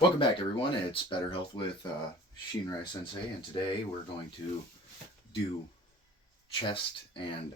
Welcome back, everyone. It's Better Health with Shinrai Sensei, and today we're going to do chest and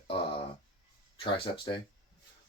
triceps day,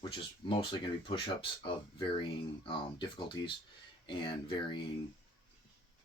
which is mostly going to be push-ups of varying difficulties and varying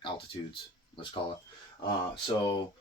altitudes. Let's call it. So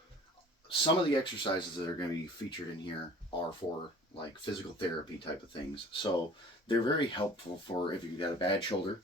some of the exercises that are going to be featured in here are for like physical therapy type of things. So they're very helpful for if you've got a bad shoulder,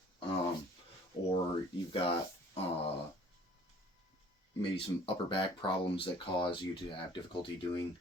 or you've got maybe some upper back problems that cause you to have difficulty doing,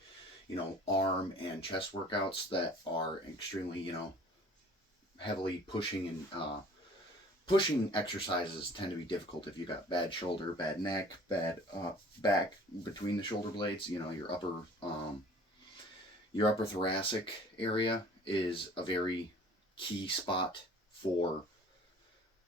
arm and chest workouts that are extremely, heavily pushing and pushing exercises tend to be difficult if you got bad shoulder, bad neck, bad back between the shoulder blades. Your upper thoracic area is a very key spot for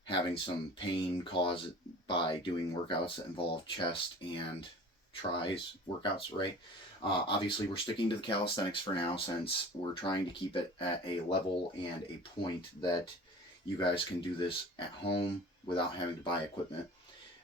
having some pain caused by doing workouts that involve chest and tries workouts, right? Obviously, we're sticking to the calisthenics for now since we're trying to keep it at a level and a point that you guys can do this at home without having to buy equipment.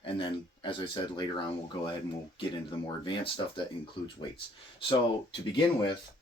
And then, as I said, later on, we'll go ahead and we'll get into the more advanced stuff that includes weights. So, to begin with,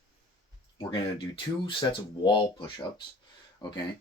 we're going to do 2 sets of wall push-ups, okay?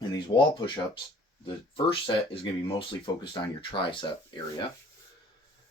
And these wall push-ups, the first set is going to be mostly focused on your tricep area.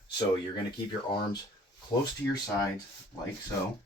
So you're going to keep your arms close to your sides, like so.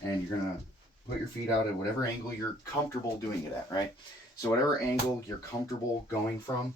And you're going to put your feet out at whatever angle you're comfortable doing it at, right? So whatever angle you're comfortable going from,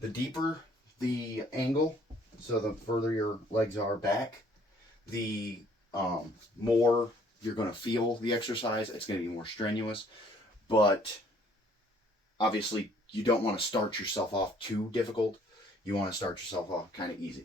the deeper the angle, so the further your legs are back, the more you're going to feel the exercise. It's going to be more strenuous, but obviously you don't want to start yourself off too difficult. You want to start yourself off kind of easy.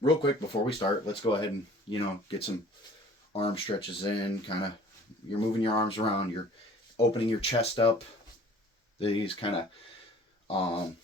Real quick before we start, let's go ahead and get some arm stretches in. Kind of, you're moving your arms around, you're opening your chest up. These kind of,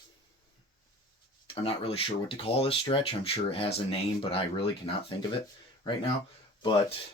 I'm not really sure what to call this stretch. I'm sure it has a name, but I really cannot think of it right now. But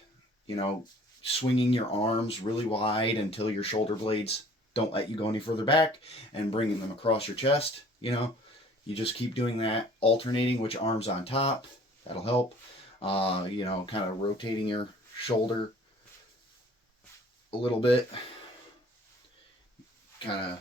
swinging your arms really wide until your shoulder blades don't let you go any further back, and bringing them across your chest. You just keep doing that, alternating which arm's on top. That'll help. Kind of rotating your shoulder a little bit, kind of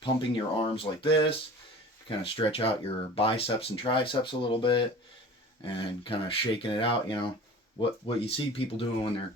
pumping your arms like this, kind of stretch out your biceps and triceps a little bit, and kind of shaking it out. What you see people doing when they're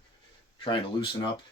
trying to loosen up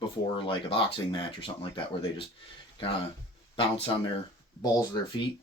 before like a boxing match or something like that, where they just kind of bounce on their balls of their feet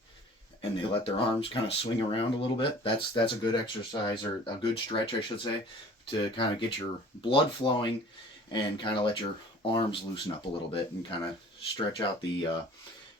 and they let their arms kind of swing around a little bit. That's a good exercise, or a good stretch, I should say, to kind of get your blood flowing and kind of let your arms loosen up a little bit and kind of stretch out the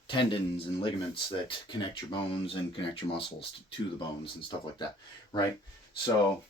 tendons and ligaments that connect your bones and connect your muscles to the bones and stuff like that, right? So,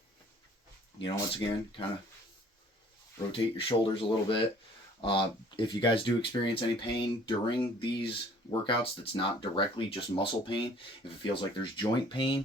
once again, kind of rotate your shoulders a little bit. If you guys do experience any pain during these workouts that's not directly just muscle pain, if it feels like there's joint pain,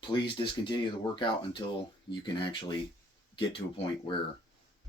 please discontinue the workout until you can actually get to a point where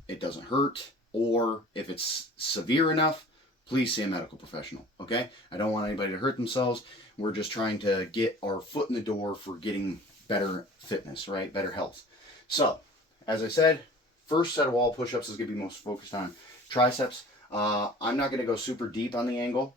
it doesn't hurt, or if it's severe enough, please see a medical professional, okay? I don't want anybody to hurt themselves. We're just trying to get our foot in the door for getting better fitness, right? Better health. So, as I said, first set of wall push-ups is going to be most focused on triceps. I'm not going to go super deep on the angle,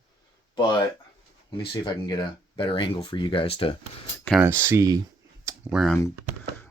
but let me see if I can get a better angle for you guys to kind of see where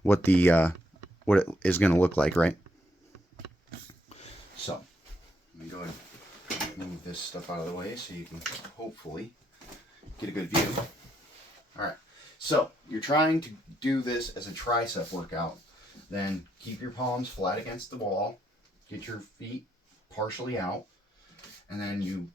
what it is going to look like, right? So, let me go ahead and move this stuff out of the way so you can hopefully get a good view. All right, so you're trying to do this as a tricep workout. Then keep your palms flat against the wall, get your feet partially out, and then you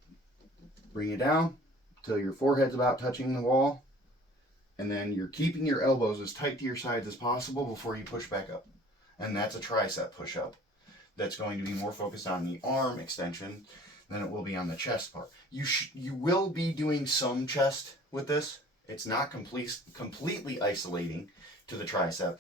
bring it down till your forehead's about touching the wall, and then you're keeping your elbows as tight to your sides as possible before you push back up. And that's a tricep push-up. That's going to be more focused on the arm extension than it will be on the chest part. You will be doing some chest with this. It's not completely isolating to the tricep,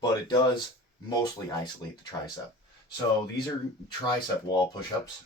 but it does mostly isolate the tricep. So these are tricep wall push-ups.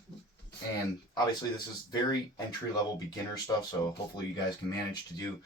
And obviously this is very entry-level beginner stuff, so hopefully you guys can manage to do,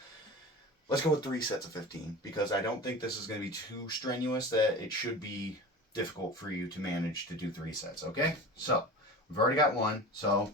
let's go with 3 sets of 15, because I don't think this is going to be too strenuous that it should be difficult for you to manage to do 3 sets, okay? So, we've already got 1, so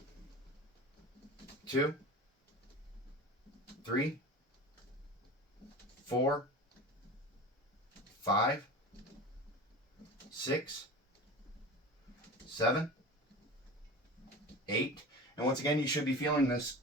2, 3, 4, 5, 6, 7, 8, and once again you should be feeling this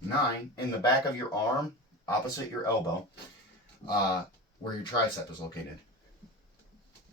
9 in the back of your arm, opposite your elbow, where your tricep is located.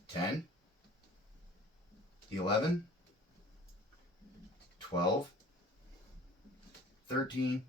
10, 11, 12, 13,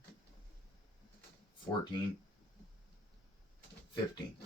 14, 15.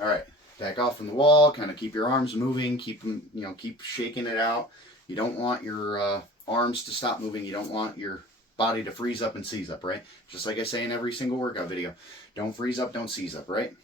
All right, back off from the wall, kind of keep your arms moving, keep them, keep shaking it out. You don't want your arms to stop moving. You don't want your body to freeze up and seize up, right? Just like I say in every single workout video. Don't freeze up, don't seize up, right?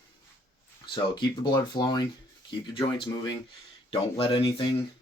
So keep the blood flowing, keep your joints moving. Don't let anything,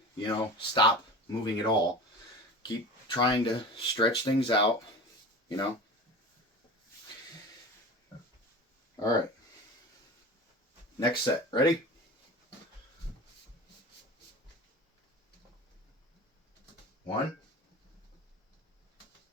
stop moving at all. Keep trying to stretch things out, All right. Next set. Ready? One,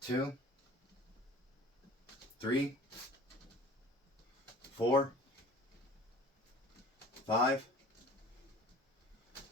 2, 3, 4, 5,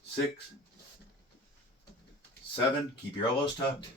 6, 7, keep your elbows tucked.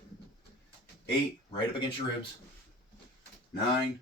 8, right up against your ribs. 9,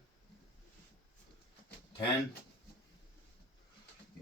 10,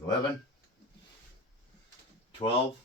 11, 12,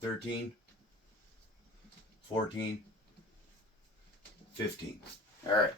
13, 14, 15. All right.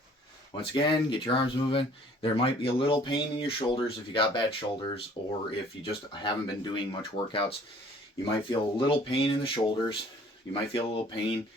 Once again, get your arms moving. There might be a little pain in your shoulders if you got bad shoulders, or if you just haven't been doing much workouts. You might feel a little pain in the shoulders. You might feel a little pain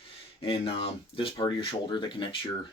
in this part of your shoulder that connects your,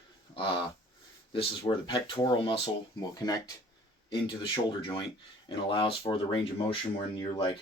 this is where the pectoral muscle will connect into the shoulder joint and allows for the range of motion when you're like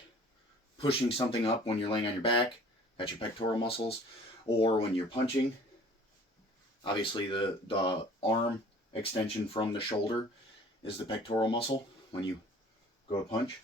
pushing something up when you're laying on your back. That's your pectoral muscles. Or when you're punching. Obviously the arm extension from the shoulder is the pectoral muscle when you go to punch.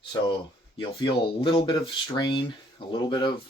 So you'll feel a little bit of strain, a little bit of,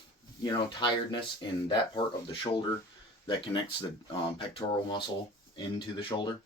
tiredness in that part of the shoulder that connects the pectoral muscle into the shoulder.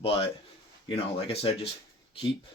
But, like I said, just keep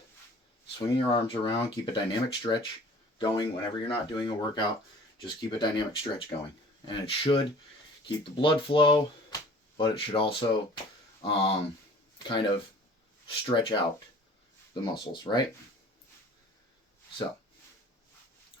swinging your arms around, keep a dynamic stretch going whenever you're not doing a workout. Just keep a dynamic stretch going. And it should keep the blood flow, but it should also kind of stretch out the muscles, right? So,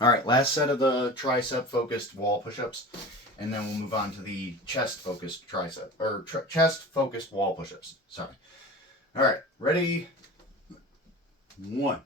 all right, last set of the tricep focused wall push-ups, and then we'll move on to the chest focused tricep, or chest focused wall push-ups. Sorry. All right, ready? 1,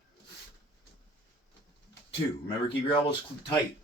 2. Remember, keep your elbows tight.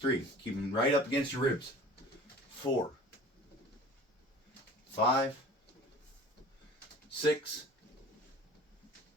3. Keep them right up against your ribs. 4, 5, 6,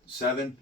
7,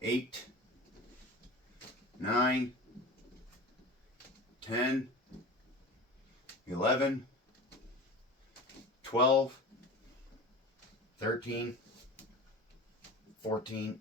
8, 9, 10, 11, 12, 13, 14,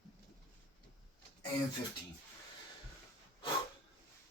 and 15.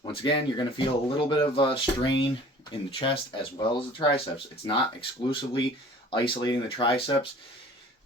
Once again, you're going to feel a little bit of strain in the chest as well as the triceps. It's not exclusively isolating the triceps.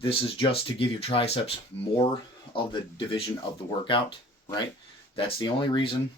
This is just to give your triceps more of the division of the workout, right? That's the only reason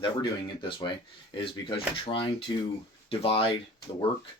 that we're doing it this way, is because you're trying to divide the work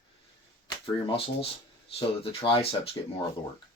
for your muscles so that the triceps get more of the work,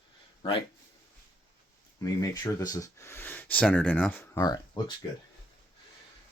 right? Let me make sure this is centered enough. All right, looks good.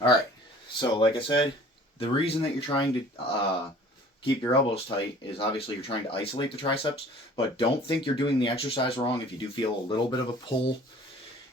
All right, so like I said, the reason that you're trying to keep your elbows tight is obviously you're trying to isolate the triceps, but don't think you're doing the exercise wrong if you do feel a little bit of a pull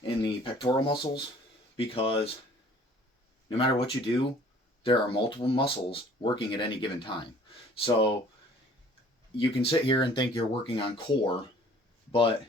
in the pectoral muscles, because no matter what you do, there are multiple muscles working at any given time. So you can sit here and think you're working on core, but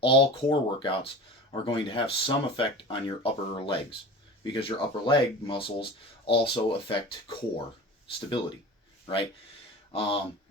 all core workouts are going to have some effect on your upper legs. because your upper leg muscles also affect core stability, right?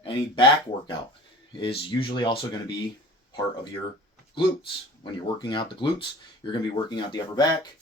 Any back workout is usually also going to be part of your glutes. When you're working out the glutes, you're going to be working out the upper back,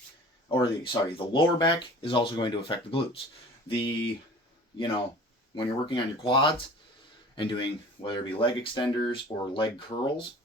or the lower back is also going to affect the glutes. When you're working on your quads and doing whether it be leg extenders or leg curls,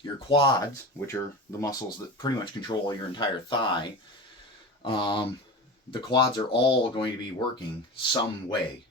your quads, which are the muscles that pretty much control your entire thigh, the quads are all going to be working some way.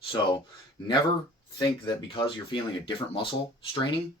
So never think that because you're feeling a different muscle straining,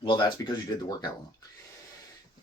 well, that's because you did the workout wrong.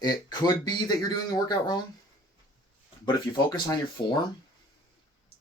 It could be that you're doing the workout wrong, but if you focus on your form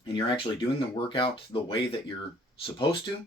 and you're actually doing the workout the way that you're supposed to,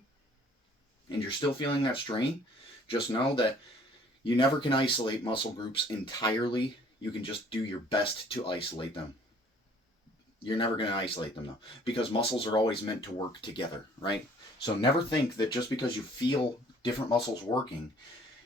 and you're still feeling that strain, just know that you never can isolate muscle groups entirely. You can just do your best to isolate them. You're never going to isolate them though, because muscles are always meant to work together, right? So never think that just because you feel different muscles working,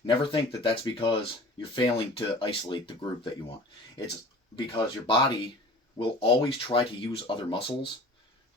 never think that that's because you're failing to isolate the group that you want. It's because your body will always try to use other muscles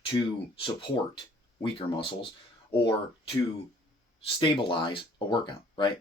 to support weaker muscles or to stabilize a workout, right?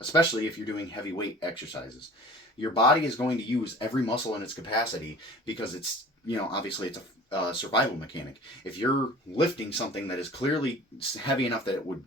Especially if you're doing heavy weight exercises. Your body is going to use every muscle in its capacity because it's, obviously it's a survival mechanic. If you're lifting something that is clearly heavy enough that it would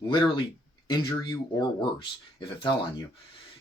literally injure you or worse if it fell on you,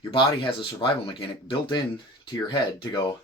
your body has a survival mechanic built in to your head to go,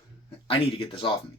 I need to get this off me.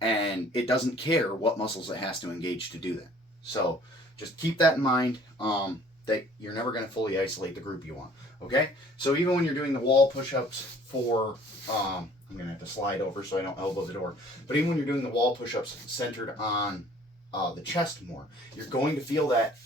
And it doesn't care what muscles it has to engage to do that. So just keep that in mind, that you're never going to fully isolate the group you want. Okay? So even when you're doing the wall push-ups for, I'm going to have to slide over so I don't elbow the door. But even when you're doing the wall push-ups centered on the chest more, you're going to feel that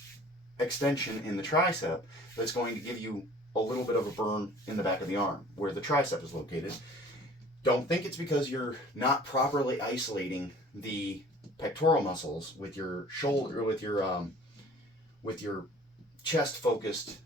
extension in the tricep that's going to give you a little bit of a burn in the back of the arm where the tricep is located. Don't think it's because you're not properly isolating the pectoral muscles with your shoulder, with your chest-focused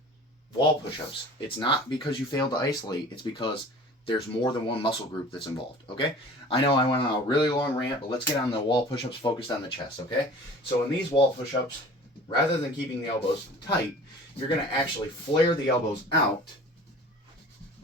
wall push-ups. It's not because you failed to isolate. It's because there's more than one muscle group that's involved, okay? I know I went on a really long rant, but let's get on the wall push-ups focused on the chest, okay? So in these wall push-ups, rather than keeping the elbows tight, you're going to actually flare the elbows out,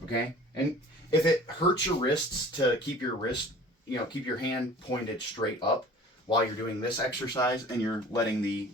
okay? And if it hurts your wrists to keep your keep your hand pointed straight up while you're doing this exercise and you're letting the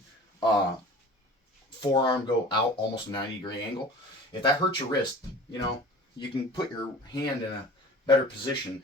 forearm go out almost a 90-degree angle, if that hurts your wrist, you can put your hand in a better position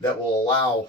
that will allow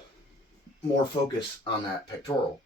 more focus on that pectoral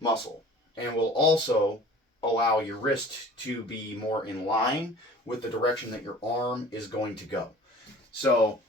muscle and will also allow your wrist to be more in line with the direction that your arm is going to go. So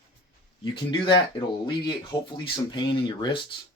you can do that. It'll alleviate hopefully some pain in your wrists,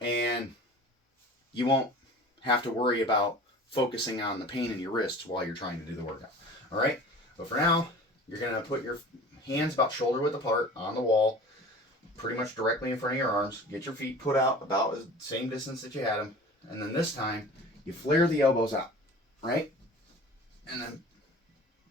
and you won't have to worry about focusing on the pain in your wrists while you're trying to do the workout. All right? But for now, you're going to put your hands about shoulder width apart on the wall, pretty much directly in front of your arms. Get your feet put out about the same distance that you had them. And then this time, you flare the elbows out, right? And then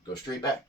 go straight back.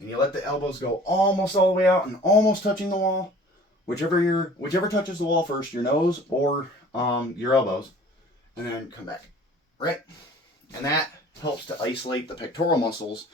And you let the elbows go almost all the way out and almost touching the wall. Whichever touches the wall first, your nose or your elbows. And then come back, right? And that helps to isolate the pectoral muscles,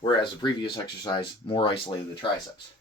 whereas the previous exercise more isolated the triceps.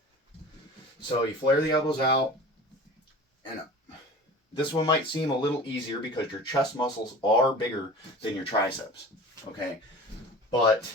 So you flare the elbows out, and this one might seem a little easier because your chest muscles are bigger than your triceps, okay? But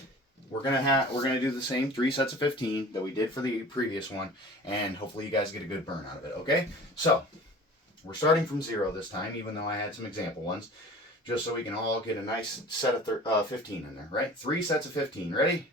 we're gonna do the same 3 sets of 15 that we did for the previous one, and hopefully you guys get a good burn out of it, okay? So we're starting from 0 this time, even though I had some example ones, just so we can all get a nice set of 15 in there, right? 3 sets of 15. Ready?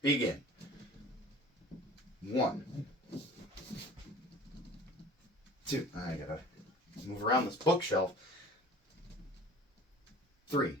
Begin. 1, 2. I gotta move around this bookshelf. 3,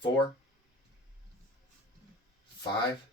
4, 5,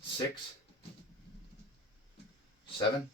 6, 7,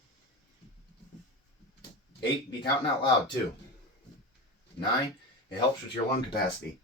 8. Be counting out loud too. 9. It helps with your lung capacity.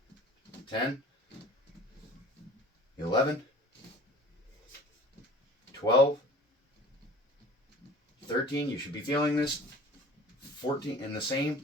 10, 11, 12, 13, you should be feeling this. 14, in the same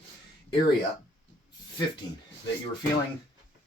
area. 15, that you were feeling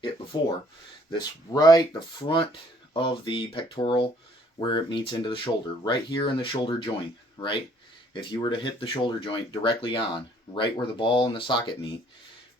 it before. This right, the front of the pectoral where it meets into the shoulder. Right here in the shoulder joint, right? If you were to hit the shoulder joint directly on, right where the ball and the socket meet,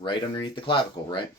right underneath the clavicle, right?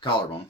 Collarbone.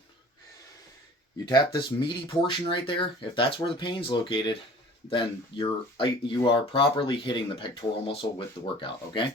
You tap this meaty portion right there. If that's where the pain's located, then you are properly hitting the pectoral muscle with the workout, okay?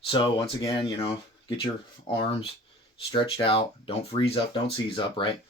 So once again, you know, get your arms stretched out. Don't freeze up, don't seize up, right?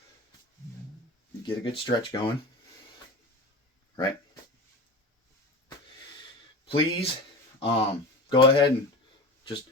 Get a good stretch going, right? Please go ahead and just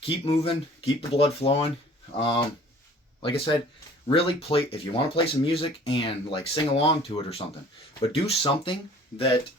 keep moving, keep the blood flowing. Like I said, really play, if you want to play some music and like sing along to it or something, but do something that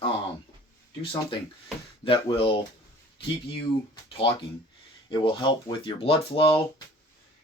will keep you talking. It will help with your blood flow,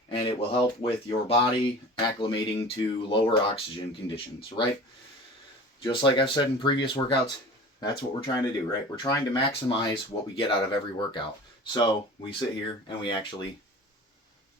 and it will help with your body acclimating to lower oxygen conditions, right? Just like I've said in previous workouts, that's what we're trying to do, right? We're trying to maximize what we get out of every workout. So we sit here and we actually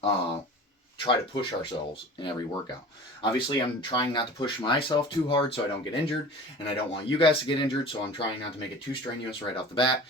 try to push ourselves in every workout. Obviously, I'm trying not to push myself too hard so I don't get injured, and I don't want you guys to get injured, so I'm trying not to make it too strenuous right off the bat.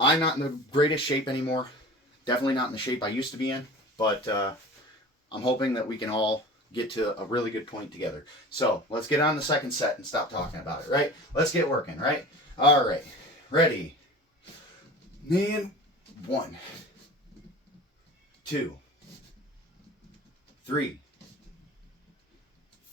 I'm not in the greatest shape anymore. Definitely not in the shape I used to be in, but I'm hoping that we can all get to a really good point together. So let's get on the second set and stop talking about it, right? Let's get working, right? All right, ready. And 1, 2, 3,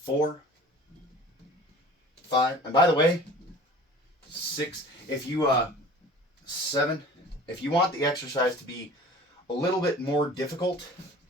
4, 5, and by the way, 6. If you 7. If you want the exercise to be a little bit more difficult,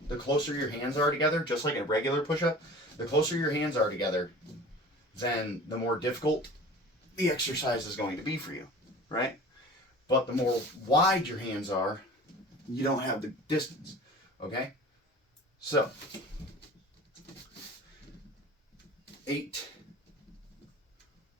the closer your hands are together, just like a regular push-up, the closer your hands are together, then the more difficult the exercise is going to be for you, right? But the more wide your hands are, you don't have the distance, okay? So, 8,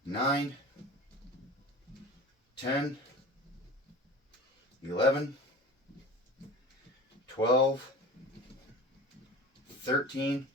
9, 10, 11, 12, 13,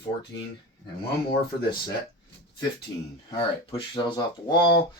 14, and one more for this set, 15. All right, push yourselves off the wall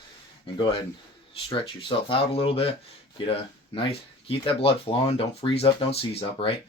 and go ahead and stretch yourself out a little bit. Get a nice, keep that blood flowing. Don't freeze up, don't seize up, right?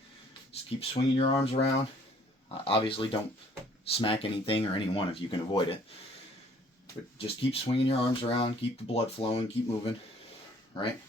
Just keep swinging your arms around. Obviously, don't smack anything or anyone if you can avoid it. But just keep swinging your arms around, keep the blood flowing, keep moving, right?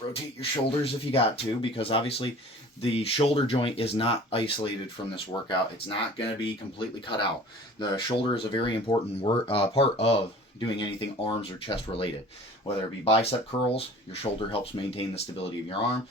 Rotate your shoulders if you got to, because obviously the shoulder joint is not isolated from this workout. It's not going to be completely cut out. The shoulder is a very important part of doing anything arms or chest related. Whether it be bicep curls, your shoulder helps maintain the stability of your arm,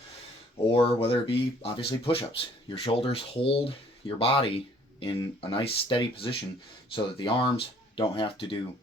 or whether it be obviously push-ups. Your shoulders hold your body in a nice steady position so that the arms don't have to do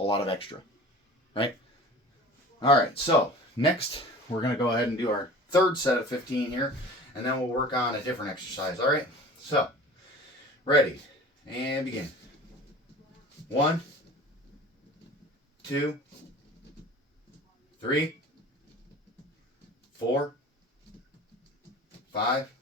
a lot of extra, right? All right, so next we're going to go ahead and do our third set of 15 here, and then we'll work on a different exercise, all right? So, ready, and begin. 1, 2, 3, 4, 5,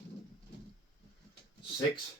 6,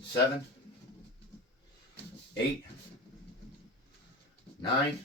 7, 8, 9,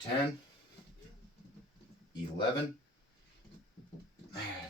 10, 11,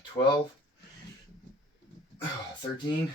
12, 13,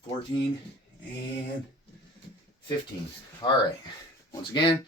14, and 15. All right. Once again,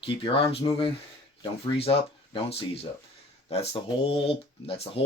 keep your arms moving. Don't freeze up. Don't seize up. That's the whole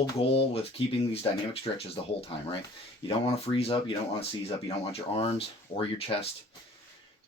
goal with keeping these dynamic stretches the whole time, right? You don't want to freeze up. You don't want to seize up. You don't want your arms or your chest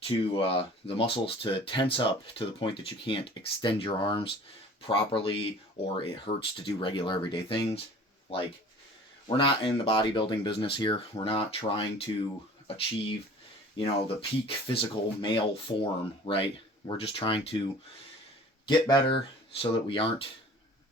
to the muscles to tense up to the point that you can't extend your arms properly, or it hurts to do regular everyday things. Like, we're not in the bodybuilding business here. We're not trying to achieve, the peak physical male form, right? We're just trying to get better so that we aren't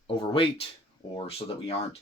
overweight, or so that we aren't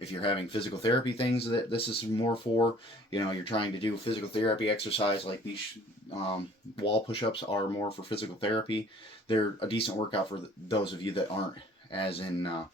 If you're having physical therapy things that this is more for, you're trying to do physical therapy exercise, like these wall push-ups are more for physical therapy. They're a decent workout for those of you that aren't as in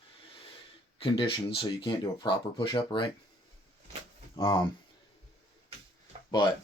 conditions, so you can't do a proper push-up, right? But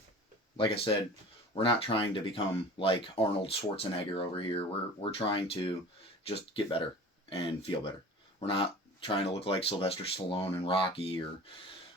like I said, we're not trying to become like Arnold Schwarzenegger over here. We're trying to just get better and feel better. We're not trying to look like Sylvester Stallone and Rocky, or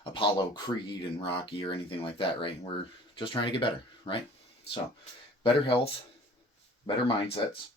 Apollo Creed and Rocky, or anything like that, right? We're just trying to get better, right? So, better health, better mindsets,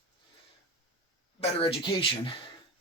better education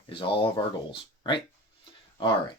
is all of our goals, right? All right.